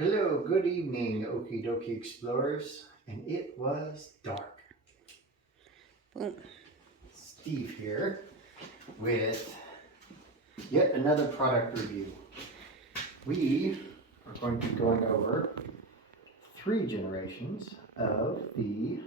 Hello, good evening, Okie dokie explorers, and it was dark. Steve here with yet another product review. We are going to be going over 3 generations of the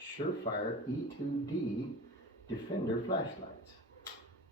SureFire E2D Defender flashlights.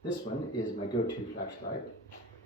This one is my go-to flashlight.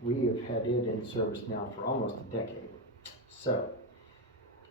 We have had it in service now for almost a decade. So,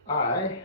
I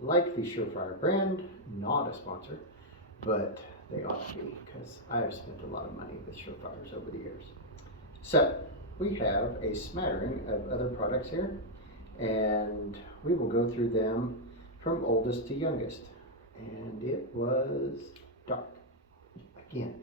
like the SureFire brand, not a sponsor, but they ought to be because I have spent a lot of money with SureFires over the years. So, we have a smattering of other products here, and we will go through them from oldest to youngest. And it was dark again.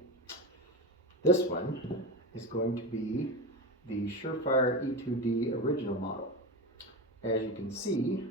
This one is going to be the SureFire E2D original model. As you can see,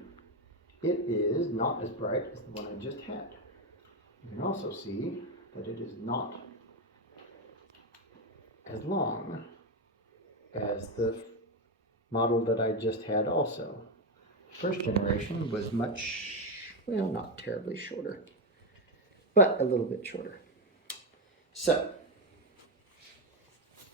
it is not as bright as the one I just had. You can also see that it is not as long as the model that I just had also. First generation was much, well, not terribly shorter, but a little bit shorter. So,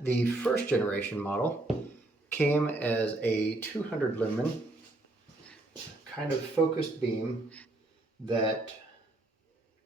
the first generation model came as a 200 lumen kind of focused beam that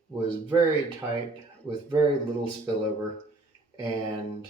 was very tight with very little spillover and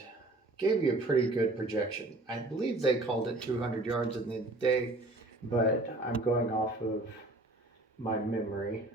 gave you a pretty good projection. I believe they called it 200 yards in the day, but I'm going off of my memory,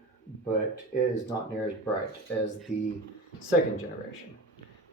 but it is not near as bright as the second generation.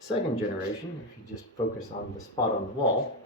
Second generation, if you just focus on the spot on the wall,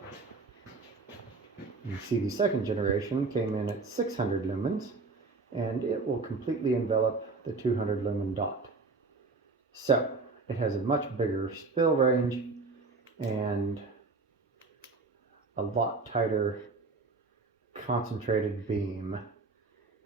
you see the second generation came in at 600 lumens, and it will completely envelop the 200 lumen dot. So it has a much bigger spill range and a lot tighter concentrated beam,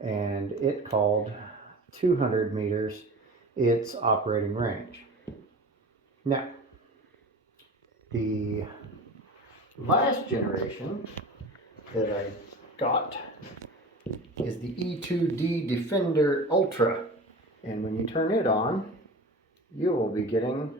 and it called 200 meters its operating range. Now, the last generation that I got is the E2D Defender Ultra, and when you turn it on, you will be getting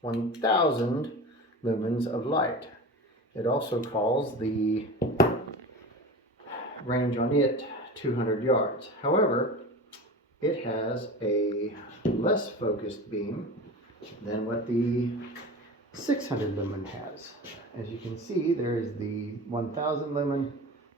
1000 lumens of light. It also calls the range on it 200 yards. However, it has a less focused beam than what the 600 lumen has. As you can see, there's the 1000 lumen,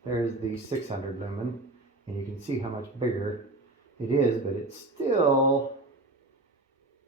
there's the 600 lumen, and you can see how much bigger it is, but it still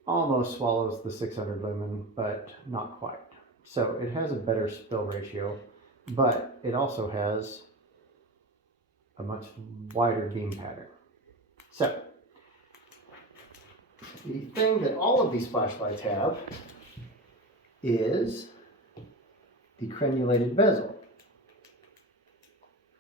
almost swallows the 600 lumen, but not quite. So it has a better spill ratio, but it also has a much wider beam pattern. So the thing that all of these flashlights have is the crenulated bezel.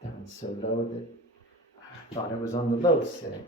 That one's so low that I thought it was on the low setting.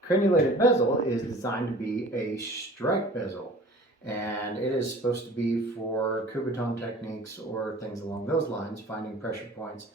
Crenulated bezel is designed to be a strike bezel, and it is supposed to be for Kubotan techniques or things along those lines, finding pressure points.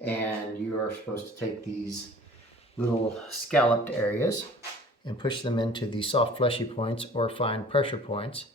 And you are supposed to take these little scalloped areas and push them into the soft fleshy points or find pressure points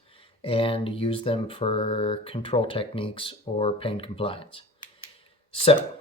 and use them for control techniques or pain compliance. So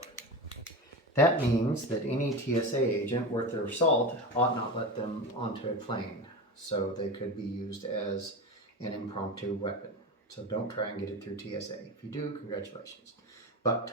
that means that any TSA agent worth their salt ought not let them onto a plane, so they could be used as an impromptu weapon. So don't try and get it through TSA. If you do, congratulations, but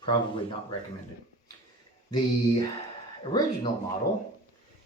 probably not recommended. The original model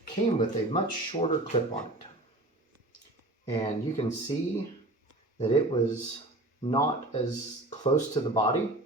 came with a much shorter clip on it, and you can see that it was not as close to the body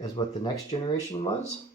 as what the next generation was,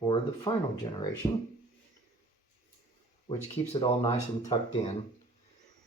or the final generation, which keeps it all nice and tucked in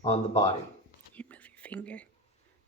on the body. You move your finger.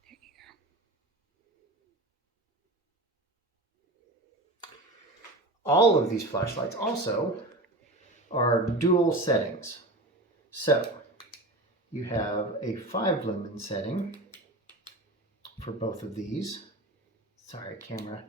There you go. All of these flashlights also are dual settings. So you have a 5 lumen setting for both of these. Sorry, camera.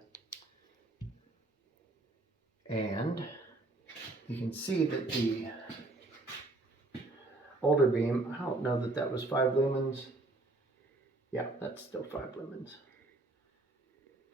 And you can see that the older beam, I don't know that that was 5 lumens. Yeah, that's still 5 lumens.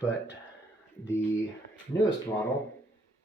But the newest model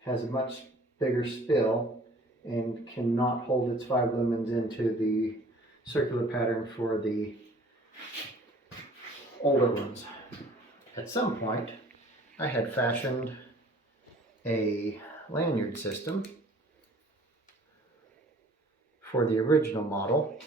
has a much bigger spill and cannot hold its 5 lumens into the circular pattern for the older ones. At some point, I had fashioned a lanyard system for the original model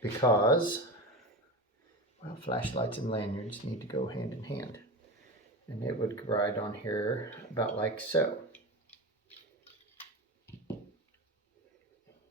because, well, flashlights and lanyards need to go hand in hand. And it would ride on here about like so.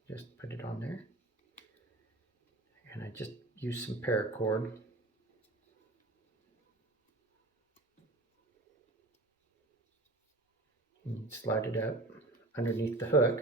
Just put it on there. And I just use some paracord. And slide it up underneath the hook.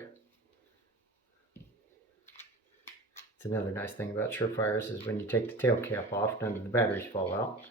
It's another nice thing about SureFires is when you take the tail cap off, none of the batteries fall out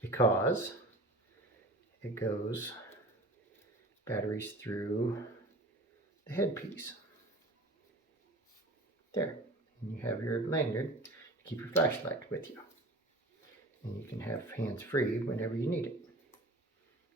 because it goes batteries through the headpiece. There. And you have your lanyard to keep your flashlight with you. And you can have hands free whenever you need it.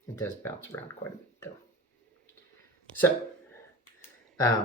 It does bounce around quite a bit though. So,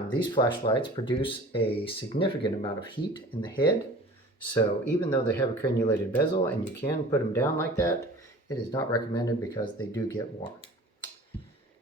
these flashlights produce a significant amount of heat in the head. So even though they have a crenulated bezel and you can put them down like that, it is not recommended because they do get warm.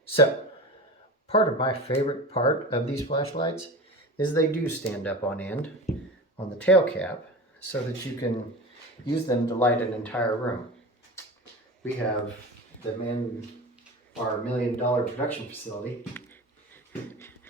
So, part of my favorite part of these flashlights is they do stand up on end on the tail cap so that you can use them to light an entire room. We have them in our $1 million production facility,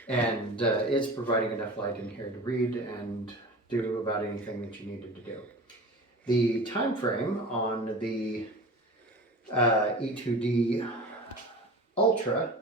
and it's providing enough light in here to read and do about anything that you needed to do. The time frame on the E2D Ultra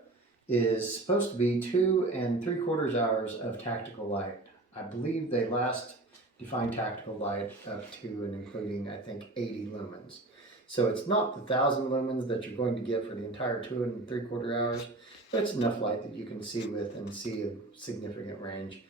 is supposed to be 2 3/4 hours of tactical light. I believe they last defined tactical light up to and including, I think, 80 lumens. So it's not the 1,000 lumens that you're going to get for the entire 2 3/4 hours, but it's enough light that you can see with and see a significant range,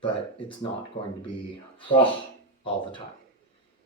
but it's not going to be all the time.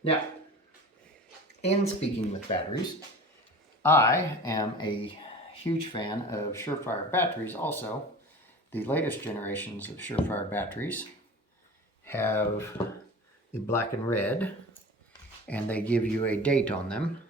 Now, in speaking with batteries, I am a huge fan of SureFire batteries also. The latest generations of SureFire batteries have the black and red, and they give you a date on them.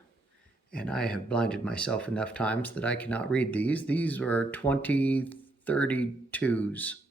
And I have blinded myself enough times that I cannot read these. These are 2032s.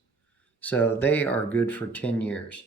So they are good for 10 years.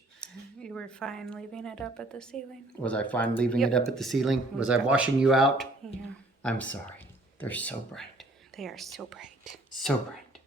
You were fine leaving it up at the ceiling. Was I fine leaving Yep. it up at the ceiling? Was I washing you out? Yeah. I'm sorry. They're so bright. They are so bright. So bright.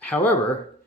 However,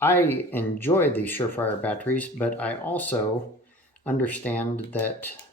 I enjoy these SureFire batteries, but I also understand that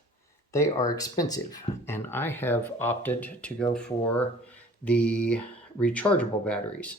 they are expensive, and I have opted to go for the rechargeable batteries.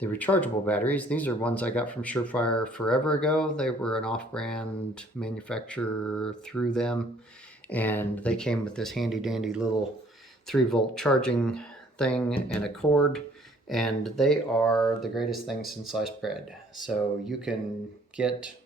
The rechargeable batteries, these are ones I got from SureFire forever ago. They were an off-brand manufacturer through them, and they came with this handy-dandy little 3-volt charging thing and a cord, and they are the greatest thing since sliced bread. So you can get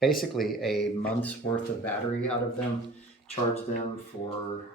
basically a month's worth of battery out of them, charge them for,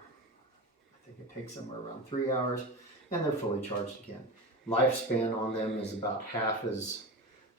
I think it takes somewhere around 3 hours, and they're fully charged again. Lifespan on them is about half as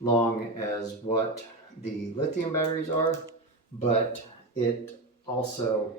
long as what the lithium batteries are, but it also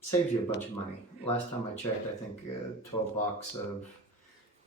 saves you a bunch of money. Last time I checked, I think 12 box of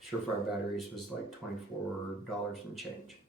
SureFire batteries was like $24 and change.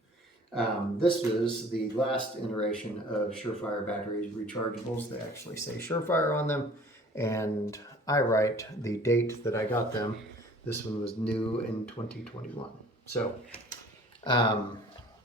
This is the last iteration of SureFire batteries rechargeables. They actually say SureFire on them, and I write the date that I got them. This one was new in 2021. So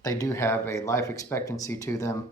they do have a life expectancy to them.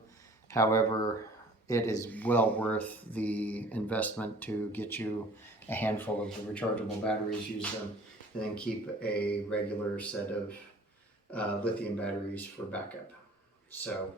However, it is well worth the investment to get you a handful of the rechargeable batteries, use them, and then keep a regular set of lithium batteries for backup. So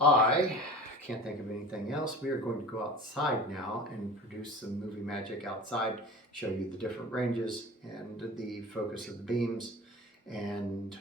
I can't think of anything else. We are going to go outside now and produce some movie magic outside, show you the different ranges and the focus of the beams, and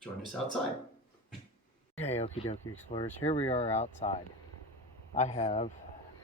join us outside. Okay, okie dokie explorers, here we are outside. I have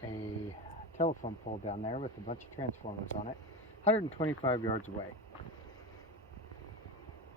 a telephone pole down there with a bunch of transformers on it, 125 yards away.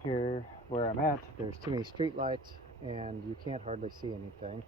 Here where I'm at, there's too many street lights and you can't hardly see anything.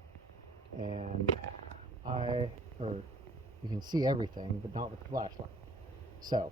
And you can see everything, but not with the flashlight. So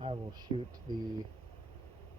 I will shoot the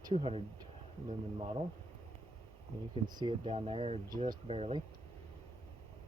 200 lumen model. And you can see it down there just barely.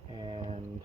And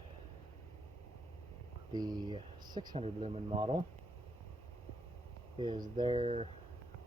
the 600 lumen model is there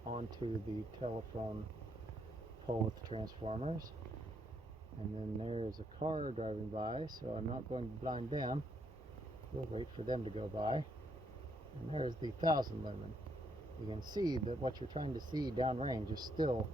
onto the telephone pole with the transformers. And then there's a car driving by, so I'm not going to blind them. We'll wait for them to go by. And there's the 1000 lumen. You can see that what you're trying to see downrange is still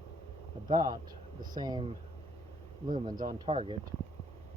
about the same lumens on target,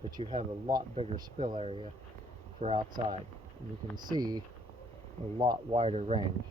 but you have a lot bigger spill area for outside. And you can see a lot wider range.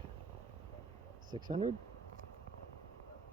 600,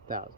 1000.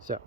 So,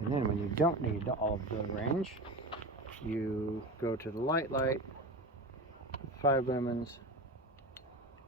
and then when you don't need all of the range, you go to the light, 5 lumens,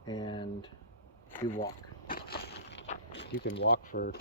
and you walk. You can walk for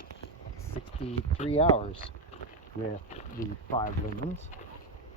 63 hours with the 5 lumens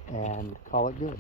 and call it good.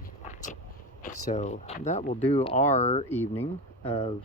So that will do our evening of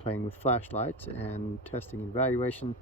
playing with flashlights and testing evaluation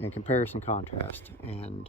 and comparison contrast. And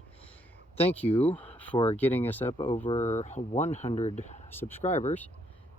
thank you for getting us up over 100 subscribers,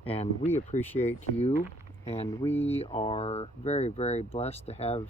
and we appreciate you, and we are very, very blessed to have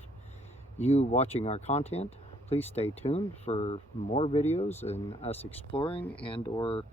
you watching our content. Please stay tuned for more videos and us exploring and or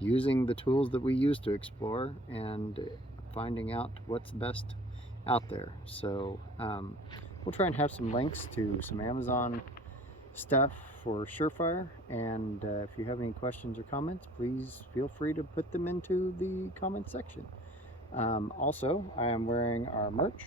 using the tools that we use to explore and finding out what's best out there. So we'll try and have some links to some Amazon stuff for SureFire, and if you have any questions or comments, please feel free to put them into the comment section. Also, I am wearing our merch.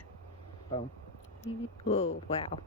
Oh Wow.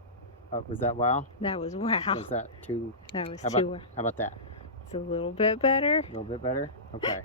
Was that wow? That was wow. Was that too? That was How about that? It's a little bit better. A little bit better? Okay.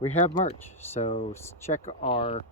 We have merch, so check our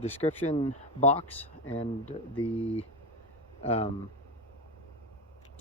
description box and the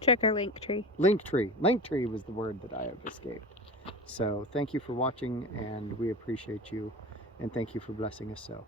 check our link tree. Link tree was the word that I have escaped. So thank you for watching, and we appreciate you, and thank you for blessing us so.